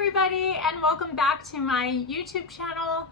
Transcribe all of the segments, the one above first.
everybody, and welcome back to my YouTube channel.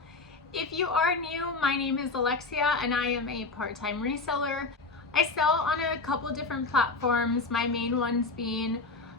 If you are new, my name is Alexia and I am a part-time reseller. I sell on a couple different platforms, my main ones being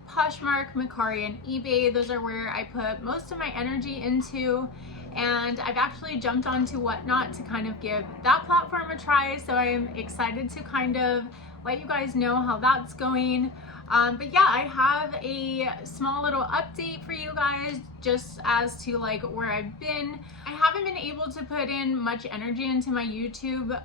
Poshmark, Mercari, and eBay. Those are where I put most of my energy into, and I've actually jumped onto Whatnot to kind of give that platform a try, so I am excited to kind of let you guys know how that's going. But yeah, I have a small little update for you guys just as to like where I've been. I haven't been able to put in much energy into my YouTube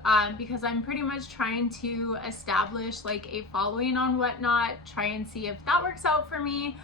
because I'm pretty much trying to establish like a following on Whatnot, try and see if that works out for me,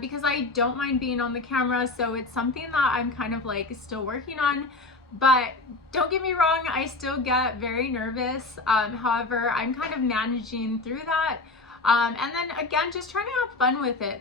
because I don't mind being on the camera, so it's something that I'm kind of like still working on. But don't get me wrong, I still get very nervous. However, I'm kind of managing through that. And then again, just trying to have fun with it.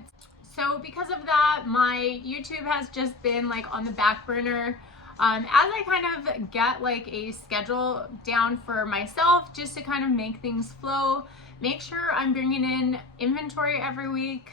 So because of that, my YouTube has just been like on the back burner. As I kind of get like a schedule down for myself just to kind of make things flow, make sure I'm bringing in inventory every week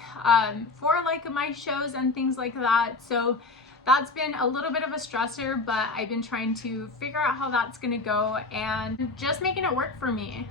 for like my shows and things like that. So that's been a little bit of a stressor, but I've been trying to figure out how that's gonna go and just making it work for me.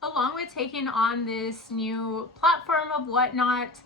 Along with taking on this new platform of Whatnot,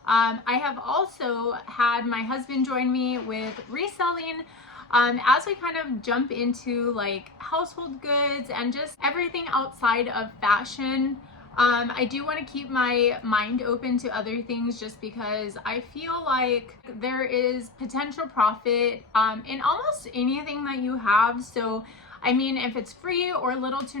I have also had my husband join me with reselling as we kind of jump into like household goods and just everything outside of fashion. I do want to keep my mind open to other things just because I feel like there is potential profit in almost anything that you have. So I mean, if it's free or little to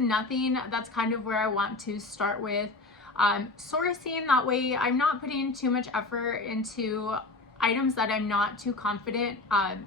nothing, that's kind of where I want to start with sourcing. That way I'm not putting too much effort into items that I'm not too confident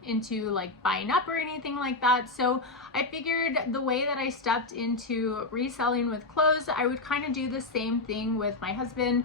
into like buying up or anything like that. So I figured the way that I stepped into reselling with clothes, I would kind of do the same thing with my husband.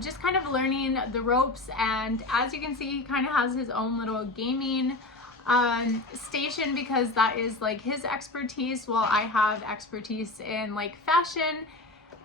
Just kind of learning the ropes, and as you can see, he kind of has his own little gaming station because that is like his expertise, while I have expertise in like fashion,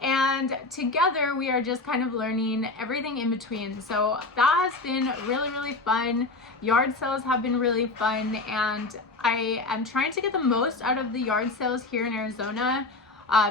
and together we are just kind of learning everything in between. So that has been really fun. Yard sales have been really fun, and I am trying to get the most out of the yard sales here in Arizona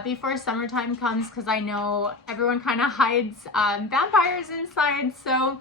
before summertime comes, because I know everyone kind of hides vampires inside. So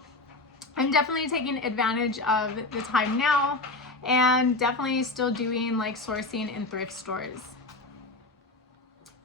I'm definitely taking advantage of the time now, and definitely still doing like sourcing in thrift stores.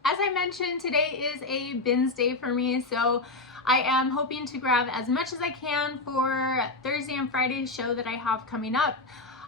As I mentioned, today is a bins day for me, so I am hoping to grab as much as I can for Thursday and Friday's show that I have coming up.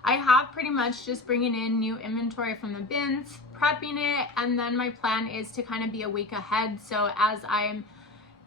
I have pretty much just bringing in new inventory from the bins, prepping it, and then my plan is to kind of be a week ahead. So as I'm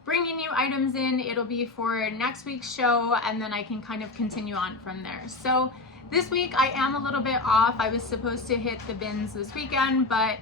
bringing new items in, it'll be for next week's show, and then I can kind of continue on from there. So this week I am a little bit off. I was supposed to hit the bins this weekend, but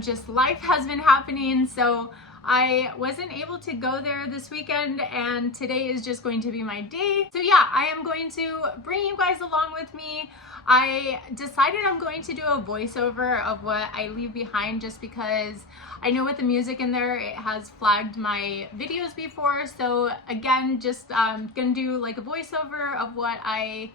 just life has been happening, so I wasn't able to go there this weekend, and today is just going to be my day. So yeah, I am going to bring you guys along with me. I decided I'm going to do a voiceover of what I leave behind, just because I know with the music in there, it has flagged my videos before. So again, just gonna do like a voiceover of what I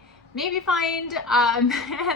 maybe find and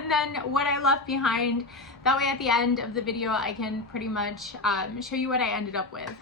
then what I left behind. That way at the end of the video I can pretty much show you what I ended up with.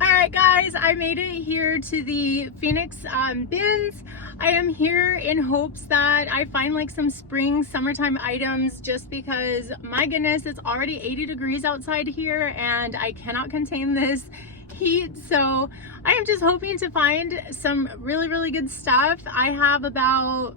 Alright guys, I made it here to the Phoenix bins. I am here in hopes that I find like some spring summertime items, just because my goodness, it's already 80 degrees outside here and I cannot contain this heat. So I am just hoping to find some really good stuff. I have about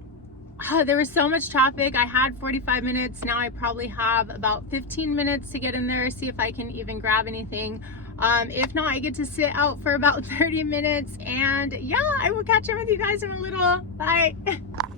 there was so much traffic. I had 45 minutes. Now I probably have about 15 minutes to get in there, see if I can even grab anything. If not, I get to sit out for about 30 minutes, and yeah, I will catch up with you guys in a little. Bye.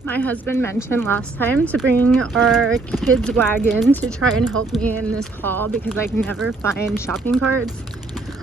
My husband mentioned last time to bring our kids wagon to try and help me in this haul because I can never find shopping carts.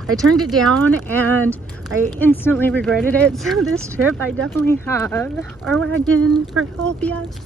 I turned it down and I instantly regretted it. So this trip I definitely have our wagon for help, yes.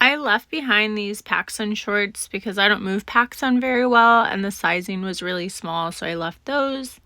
I left behind these PacSun shorts because I don't move PacSun very well, and the sizing was really small, so I left those.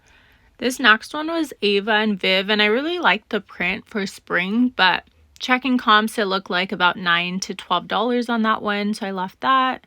This next one was Ava and Viv, and I really liked the print for spring, but checking comps, it looked like about $9 to $12 on that one, so I left that.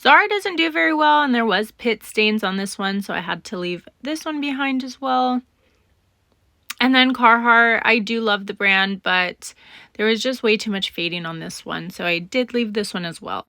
Zara doesn't do very well, and there was pit stains on this one, so I had to leave this one behind as well. And then Carhartt, I do love the brand, but there was just way too much fading on this one, so I did leave this one as well.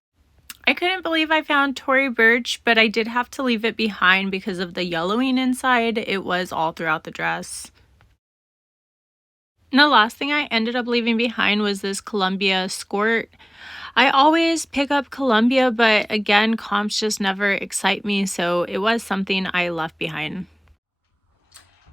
I couldn't believe I found Tory Burch, but I did have to leave it behind because of the yellowing inside. It was all throughout the dress. And the last thing I ended up leaving behind was this Columbia skirt. I always pick up Columbia, but again, comps just never excite me, so it was something I left behind.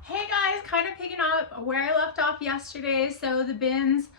Hey guys, kind of picking up where I left off yesterday. So the bins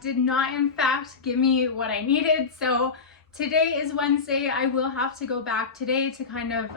did not in fact give me what I needed, so today is Wednesday. I will have to go back today to kind of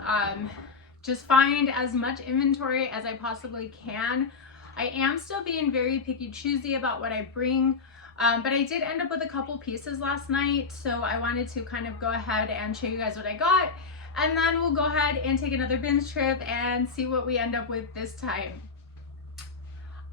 just find as much inventory as I possibly can. I am still being very picky choosy about what I bring, but I did end up with a couple pieces last night, so I wanted to kind of go ahead and show you guys what I got, and then we'll go ahead and take another bins trip and see what we end up with this time.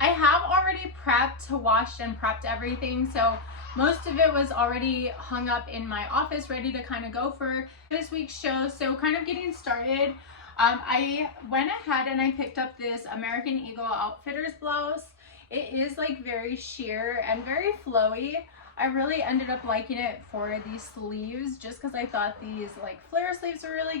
I have already prepped, washed and prepped everything, so most of it was already hung up in my office, ready to kind of go for this week's show. So kind of getting started, I went ahead and I picked up this American Eagle Outfitters blouse. It is like very sheer and very flowy. I really ended up liking it for these sleeves just because I thought these like flare sleeves were really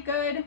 good.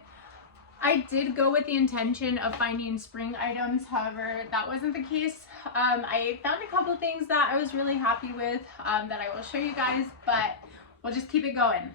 I did go with the intention of finding spring items, however, that wasn't the case. I found a couple things that I was really happy with that I will show you guys, but we'll just keep it going.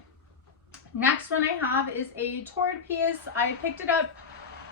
Next one I have is a Torrid piece. I picked it up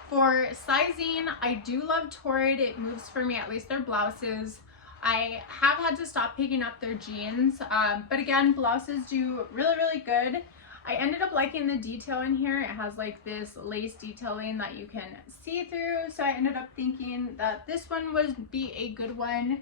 for sizing. I do love Torrid. It moves for me, at least their blouses. I have had to stop picking up their jeans, but again, blouses do really good. I ended up liking the detail in here. It has like this lace detailing that you can see through, so I ended up thinking that this one would be a good one.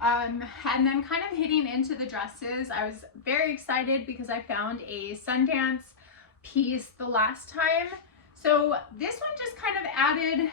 And then kind of hitting into the dresses, I was very excited because I found a Sundance piece the last time. So this one just kind of added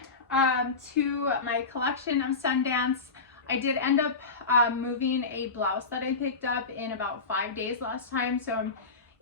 to my collection of Sundance. I did end up moving a blouse that I picked up in about 5 days last time, so I'm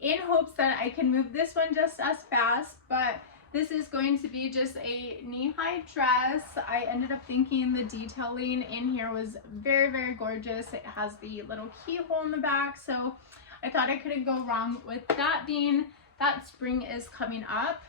in hopes that I can move this one just as fast, but this is going to be just a knee-high dress. I ended up thinking the detailing in here was very gorgeous. It has the little keyhole in the back, so I thought I couldn't go wrong with that, being that spring is coming up.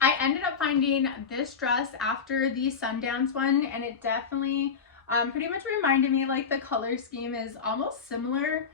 I ended up finding this dress after the Sundance one, and it definitely pretty much reminded me, like the color scheme is almost similar.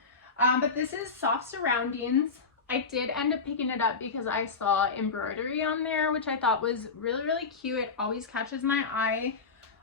But this is Soft Surroundings. I did end up picking it up because I saw embroidery on there, which I thought was really cute. It always catches my eye.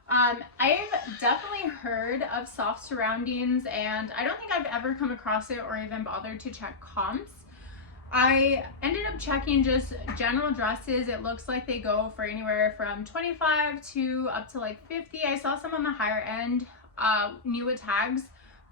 I've definitely heard of Soft Surroundings, and I don't think I've ever come across it or even bothered to check comps. I ended up checking just general dresses. It looks like they go for anywhere from 25 to up to like 50. I saw some on the higher end, new with tags.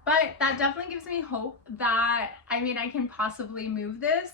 But that definitely gives me hope that, I can possibly move this.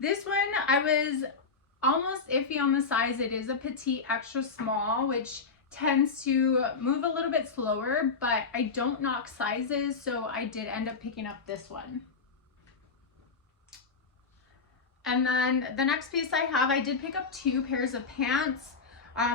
This one, I was almost iffy on the size. It is a petite extra small, which tends to move a little bit slower, but I don't knock sizes, so I did end up picking up this one. And then the next piece I have, I did pick up 2 pairs of pants.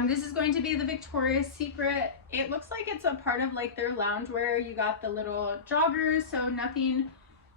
This is going to be the Victoria's Secret. It looks like it's a part of like their loungewear. You got the little joggers, so nothing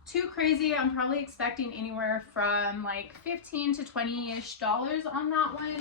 too crazy. I'm probably expecting anywhere from like $15 to $20-ish on that one.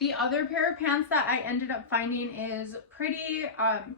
The other pair of pants that I ended up finding is Pretty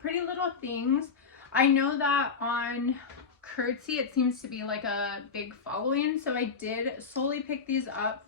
Little Things. I know that on Curtsy it seems to be like a big following, so I did solely pick these up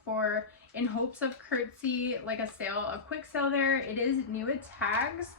in hopes of Curtsy, like a sale, a quick sale there. It is new with tags.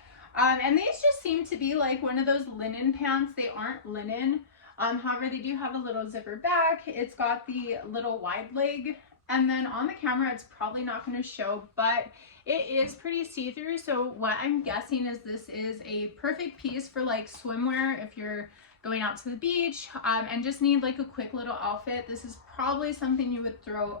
And these just seem to be like one of those linen pants. They aren't linen. However, they do have a little zipper back. It's got the little wide leg. And then on the camera, it's probably not going to show, but it is pretty see-through. So what I'm guessing is this is a perfect piece for like swimwear if you're going out to the beach and just need like a quick little outfit. This is probably something you would throw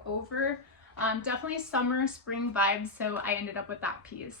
over. Definitely summer, spring vibes, so I ended up with that piece.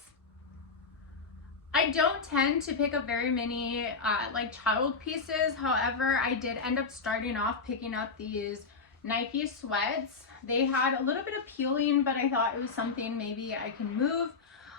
I don't tend to pick up very many like child pieces. However, I did end up starting off picking up these Nike sweats. They had a little bit of peeling, but I thought it was something maybe I can move.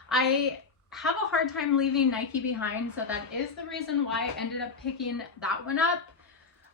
I have a hard time leaving Nike behind, so that is the reason why I ended up picking that one up.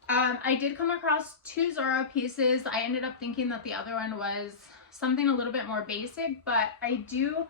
I did come across 2 Zara pieces. I ended up thinking that the other one was something a little bit more basic, but I do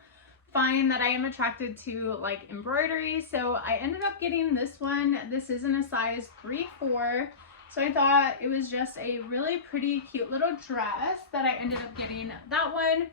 find that I am attracted to like embroidery, so I ended up getting this one. This is in a size 3-4, so I thought it was just a really pretty cute little dress that I ended up getting that one.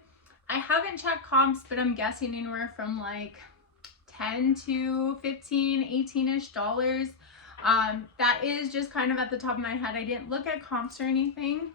I haven't checked comps, but I'm guessing anywhere from like 10 to 15, 18-ish dollars. That is just kind of at the top of my head. I didn't look at comps or anything.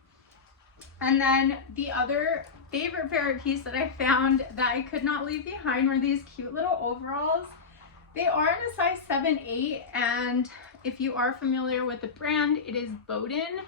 And then the other favorite piece that I found that I could not leave behind were these cute little overalls. They are in a size 7-8, and if you are familiar with the brand, it is Bowden.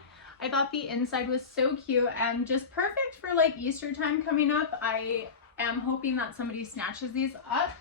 I thought the inside was so cute and just perfect for like Easter time coming up. I am hoping that somebody snatches these up.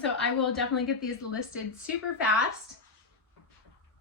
So I will definitely get these listed super fast.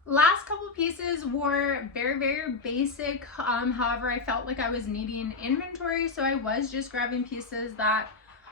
Last couple pieces were very basic. However, I felt like I was needing inventory, so I was just grabbing pieces that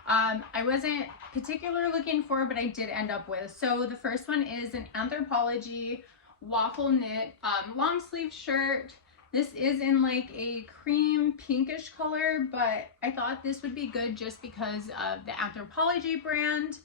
I wasn't particularly looking for, but I did end up with. So the first one is an Anthropologie waffle knit long sleeve shirt. This is in like a cream pinkish color, but I thought this would be good just because of the Anthropologie brand.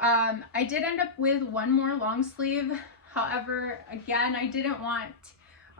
I did end up with one more long sleeve. However, again, I didn't want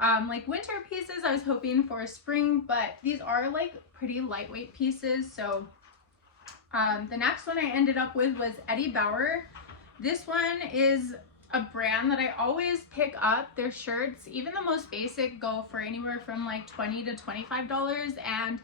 like winter pieces. I was hoping for a spring, but these are like pretty lightweight pieces. So the next one I ended up with was Eddie Bauer. This one is a brand that I always pick up. Their shirts, even the most basic, go for anywhere from like $20 to $25, and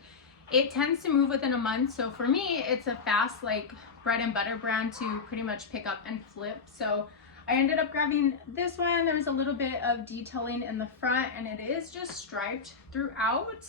it tends to move within a month. So for me, it's a fast like bread and butter brand to pretty much pick up and flip. So I ended up grabbing this one. There's a little bit of detailing in the front, and it is just striped throughout.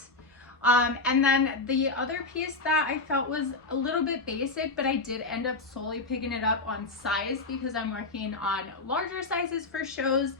And then the other piece that I felt was a little bit basic, but I did end up solely picking it up on size because I'm working on larger sizes for shows.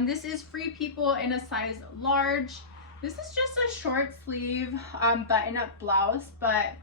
This is Free People in a size large. This is just a short sleeve button-up blouse, but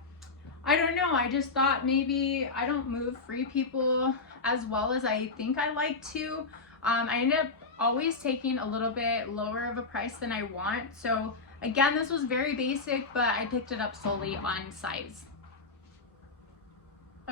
I don't know. I just thought maybe I don't move Free People as well as I think I like to. I ended up always taking a little bit lower of a price than I want. So again, this was very basic, but I picked it up solely on size.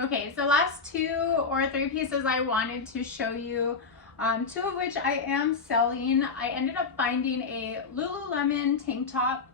Okay, so last 2 or 3 pieces I wanted to show you, 2 of which I am selling. I ended up finding a Lululemon tank top.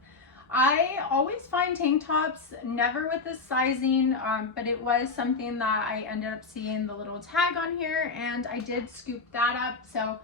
I always find tank tops, never with the sizing, but it was something that I ended up seeing the little tag on here, and I did scoop that up. So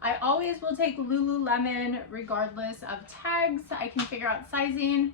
I always will take Lululemon regardless of tags. I can figure out sizing.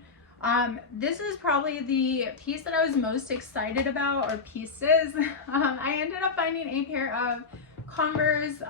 This is probably the piece that I was most excited about, or pieces. I ended up finding a pair of Converse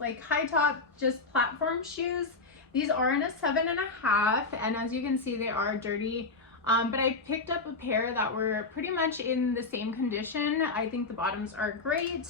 like high top just platform shoes. These are in a 7.5, and as you can see, they are dirty. But I picked up a pair that were pretty much in the same condition. I think the bottoms are great.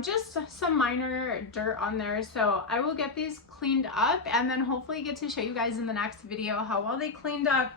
Just some minor dirt on there. So I will get these cleaned up and then hopefully get to show you guys in the next video how well they cleaned up.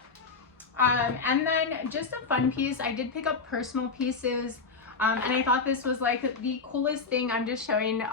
And then just a fun piece. I did pick up personal pieces. And I thought this was like the coolest thing. I'm just showing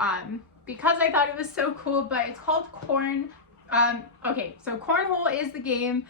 because I thought it was so cool, but it's called Corn. Okay, so cornhole is the game.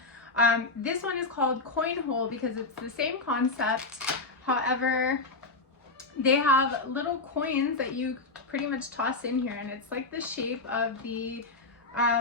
This one is called Coinhole because it's the same concept. However, they have little coins that you pretty much toss in here, and it's like the shape of the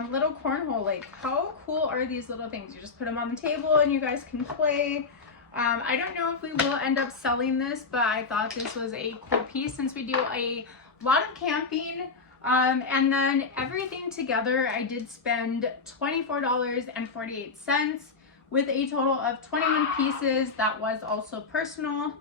little cornhole. Like, how cool are these little things? You just put them on the table and you guys can play. I don't know if we will end up selling this, but I thought this was a cool piece since we do a lot of camping. And then everything together, I did spend $24.48 with a total of 21 pieces. That was also personal.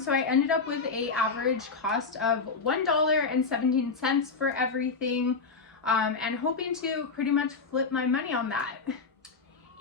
So I ended up with a average cost of $1.17 for everything, and hoping to pretty much flip my money on that.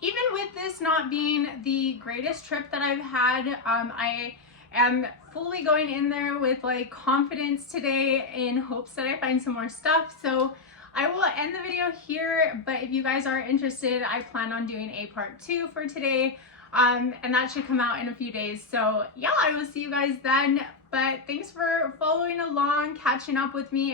Even with this not being the greatest trip that I've had, I am fully going in there with like confidence today in hopes that I find some more stuff. So I will end the video here, but if you guys are interested, I plan on doing a part 2 for today, and that should come out in a few days. So yeah, I will see you guys then, but thanks for following along, catching up with me,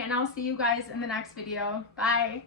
and I'll see you guys in the next video. Bye.